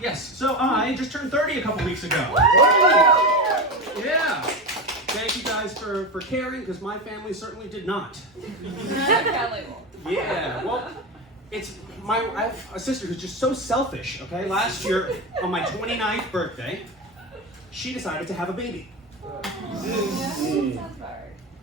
Yes. So I just turned 30 a couple weeks ago. Yeah. Thank you guys for caring, because my family certainly did not. Yeah. Well, I have a sister who's just so selfish. Okay. Last year on my 29th birthday, she decided to have a baby.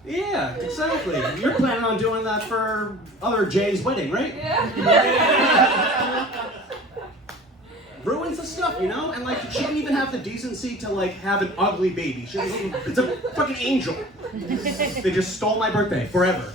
Yeah, exactly. You're planning on doing that for other Jay's wedding, right? Yeah. Ruins the stuff, you know? And like, she didn't even have the decency to like have an ugly baby. It's a fucking angel. They just stole my birthday forever.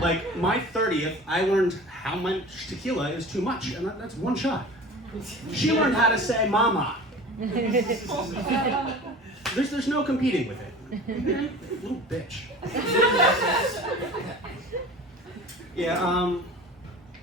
Like, my 30th, I learned how much tequila is too much, and that's one shot. She learned how to say mama. There's no competing with it. Little bitch. Yeah,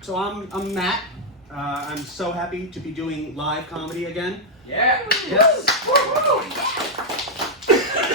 so I'm Matt. I'm so happy to be doing live comedy again. Yeah. Yes.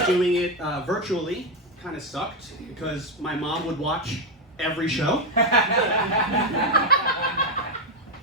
Doing it virtually kind of sucked because my mom would watch every show.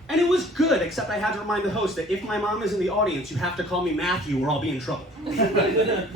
And it was good, except I had to remind the host that if my mom is in the audience, you have to call me Matthew or I'll be in trouble. Now,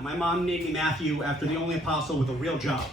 my mom named me Matthew after the only apostle with a real job.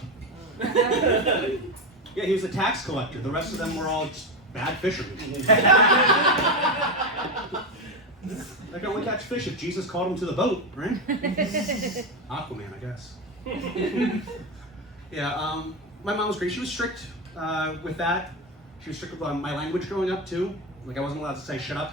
Yeah, he was a tax collector. The rest of them were all just bad fishermen. They can only catch fish if Jesus called them to the boat, right? Aquaman, I guess. Yeah, my mom was great. She was strict with that. She was strict with my language growing up, too. Like, I wasn't allowed to say shut up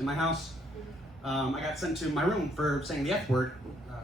in my house. I got sent to my room for saying the F word,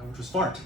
which was fart.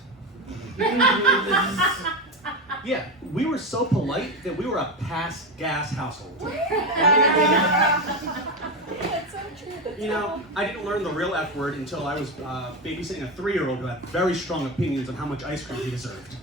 Yeah, we were so polite that we were a pass-gas household. That's so true. You know, I didn't learn the real F word until I was babysitting a 3-year-old who had very strong opinions on how much ice cream he deserved.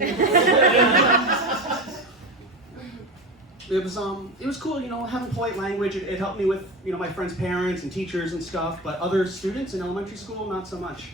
It was cool, you know, having polite language. It helped me with, you know, my friends' parents and teachers and stuff, but other students in elementary school, not so much.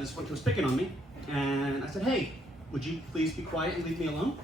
This one was picking on me, and I said, hey, would you please be quiet and leave me alone?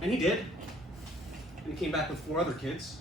And he did. And he came back with 4 other kids.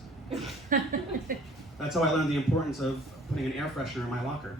That's how I learned the importance of putting an air freshener in my locker.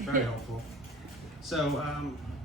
Very helpful. So,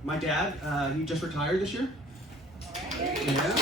my dad, he just retired this year. Yeah,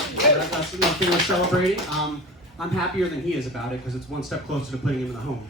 that's nothing we're celebrating. I'm happier than he is about it because it's one step closer to putting him in the home.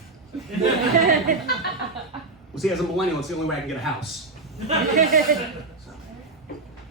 Well, see, as a millennial, it's the only way I can get a house. So,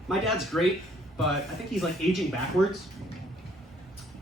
my dad's great, but I think he's like aging backwards,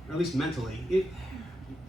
or at least mentally.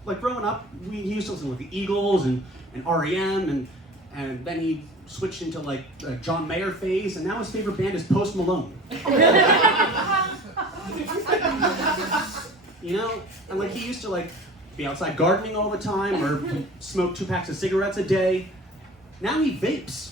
Like growing up, he used to listen to the Eagles and REM, and then he switched into like a John Mayer phase, and now his favorite band is Post Malone. You know, and like he used to like be outside gardening all the time or smoke 2 packs of cigarettes a day. Now he vapes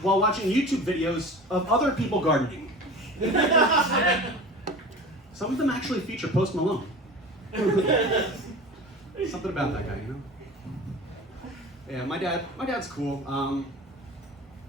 while watching YouTube videos of other people gardening. Some of them actually feature Post Malone. Something about that guy, you know? Yeah, my dad's cool.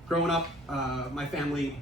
Growing up, my family,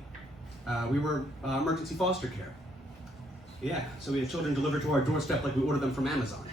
we were emergency foster care. Yeah, so we had children delivered to our doorstep like we ordered them from Amazon.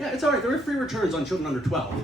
Yeah, it's all right. There were free returns on children under 12.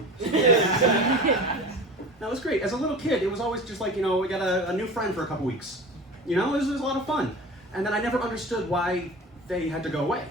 That was great. As a little kid, it was always just like, you know, we got a new friend for a couple weeks. You know, it was a lot of fun. And then I never understood why they had to go away.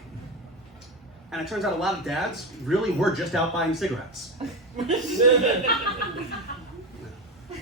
And it turns out a lot of dads really were just out buying cigarettes.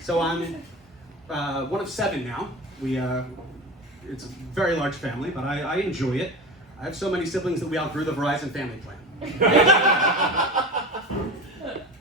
So I'm one of 7 now. It's a very large family, but I enjoy it. I have so many siblings that we outgrew the Verizon family plan.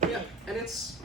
Yeah, and it's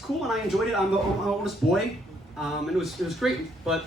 cool, and I enjoyed it. I'm the oldest boy, and it was great. But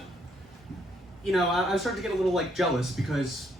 you know, I started to get a little like jealous because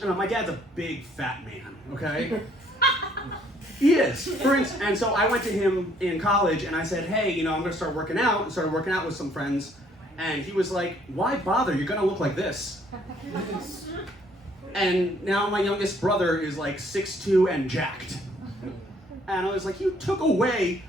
you know my dad's a big fat man. Okay. He is, for instance, and so I went to him in college and I said, hey, you know, I'm gonna start working out, and started working out with some friends, and he was like, why bother? You're gonna look like this. And now my youngest brother is like 6'2" and jacked. And I was like, you took away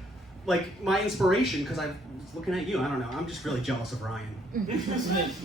like my inspiration, because I looking at you, I don't know. I'm just really jealous of Ryan.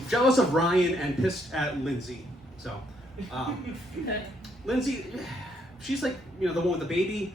Jealous of Ryan and pissed at Lindsay. So, Lindsay, she's like, the one with the baby.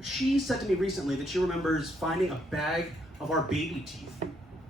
She said to me recently that she remembers finding a bag of our baby teeth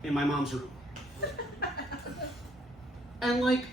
in my mom's room. And like,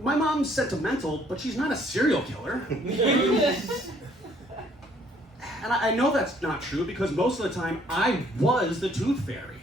my mom's sentimental, but she's not a serial killer. And I know that's not true because most of the time I was the tooth fairy.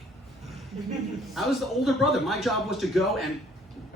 I was the older brother. My job was to go and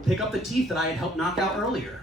pick up the teeth that I had helped knock out earlier.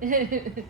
It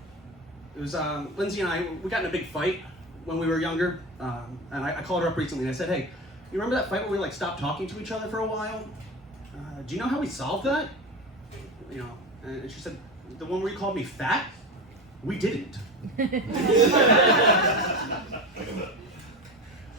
was Lindsay and I, we got in a big fight when we were younger. And I called her up recently and I said, hey, you remember that fight where we like stopped talking to each other for a while? Do you know how we solved that? And she said, the one where you called me fat? We didn't.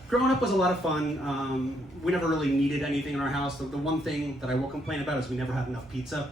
Growing up was a lot of fun. We never really needed anything in our house. The one thing that I will complain about is we never had enough pizza.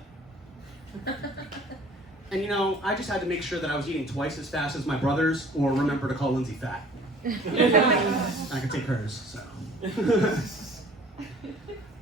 And I just had to make sure that I was eating twice as fast as my brothers or remember to call Lindsay fat. I could take hers, so.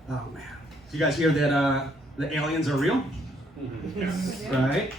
Oh man. So you guys hear that the aliens are real? Right?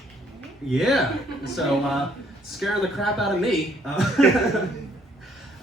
Yeah. So scaring the crap out of me. I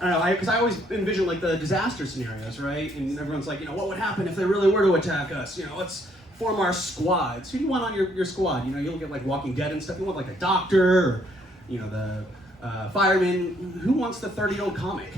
don't know, because I always envision like the disaster scenarios, right? And everyone's like, what would happen if they really were to attack us? Let's form our squads. Who do you want on your squad? You look at like Walking Dead and stuff. You want like a doctor, or the fireman. Who wants the 30-year-old comic?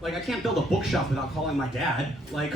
Like, I can't build a bookshop without calling my dad. Like,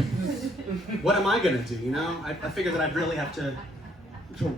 what am I gonna do? I figured that I'd really have to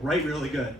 write really good.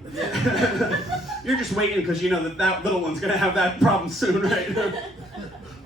You're just waiting because that little one's gonna have that problem soon, right?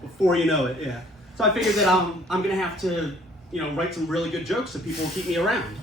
Before you know it, yeah. So I figured that I'm gonna have to, write some really good jokes so people will keep me around.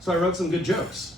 So I wrote some good jokes.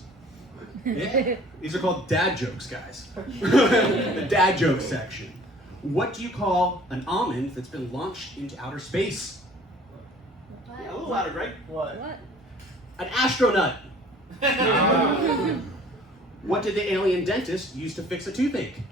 Yeah. These are called dad jokes, guys. The dad joke section. What do you call an almond that's been launched into outer space? What? Yeah, a little louder, Greg. What? An astronaut. What did the alien dentist use to fix a toothache?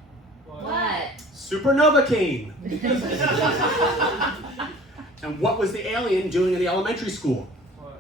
What? Supernova cane. And what was the alien doing in the elementary school?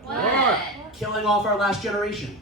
What? Killing off our last generation.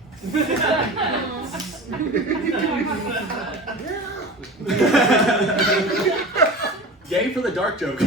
Yay for the dark joke.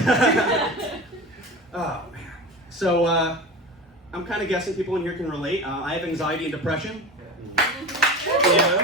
Oh man. So I'm kind of guessing people in here can relate. I have anxiety and depression. Yeah.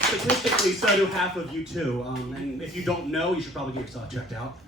Statistically, so do half of you too. And if you don't know, you should probably get yourself checked out.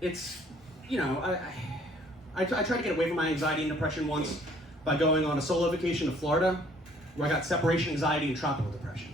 It's, I tried to get away from my anxiety and depression once by going on a solo vacation to Florida, where I got separation anxiety and tropical depression.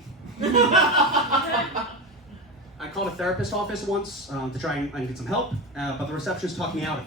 I called a therapist office once to try and get some help, but the receptionist talked me out of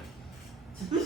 it.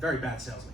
Very bad sales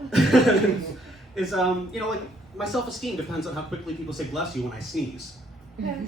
lady. Is like my self-esteem depends on how quickly people say bless you when I sneeze. And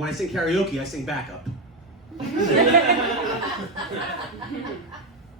when I sing karaoke, I sing backup.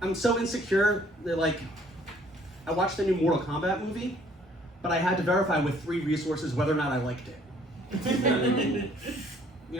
I'm so insecure that I watched the new Mortal Kombat movie, but I had to verify with 3 resources whether or not I liked it.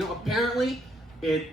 Apparently it,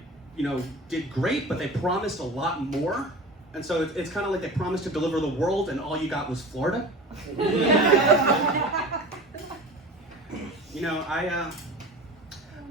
did great, but they promised a lot more. And so it's kind of like they promised to deliver the world and all you got was Florida.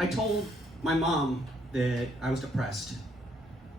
I told my mom that I was depressed.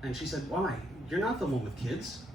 And she said, why? You're not the one with kids.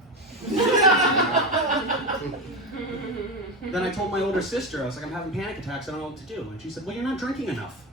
Then I told my older sister, I was like, I'm having panic attacks, I don't know what to do. And she said, well, you're not drinking enough.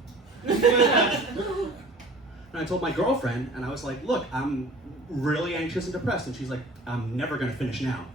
And I told my girlfriend, and I was like, look, I'm really anxious and depressed. And she's like, I'm never gonna finish now.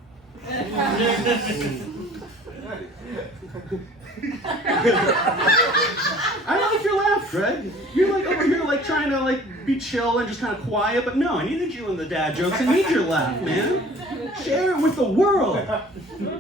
I like your laugh, Greg. You're over here trying to be chill and just kind of quiet, but no, I needed you in the dad jokes. I need your laugh, man. Share it with the world.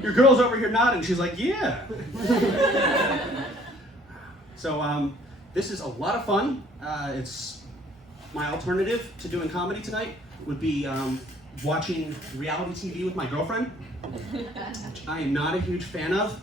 Your girl's over here nodding. She's like, yeah. So this is a lot of fun. It's my alternative to doing comedy tonight would be watching reality TV with my girlfriend, which I am not a huge fan of,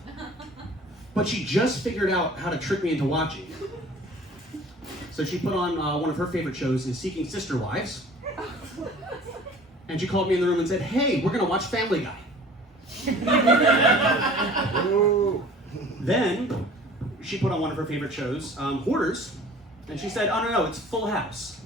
but she just figured out how to trick me into watching. So she put on one of her favorite shows is Seeking Sister Wives. And she called me in the room and said, "Hey, we're gonna watch Family Guy." Then she put on one of her favorite shows, Hoarders, and she said, "Oh no, it's Full House."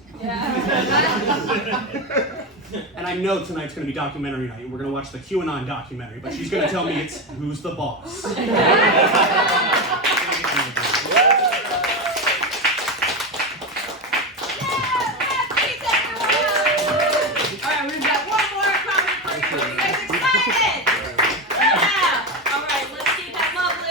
And I know tonight's gonna be documentary night, and we're gonna watch the QAnon documentary, but she's gonna tell me it's Who's the Boss.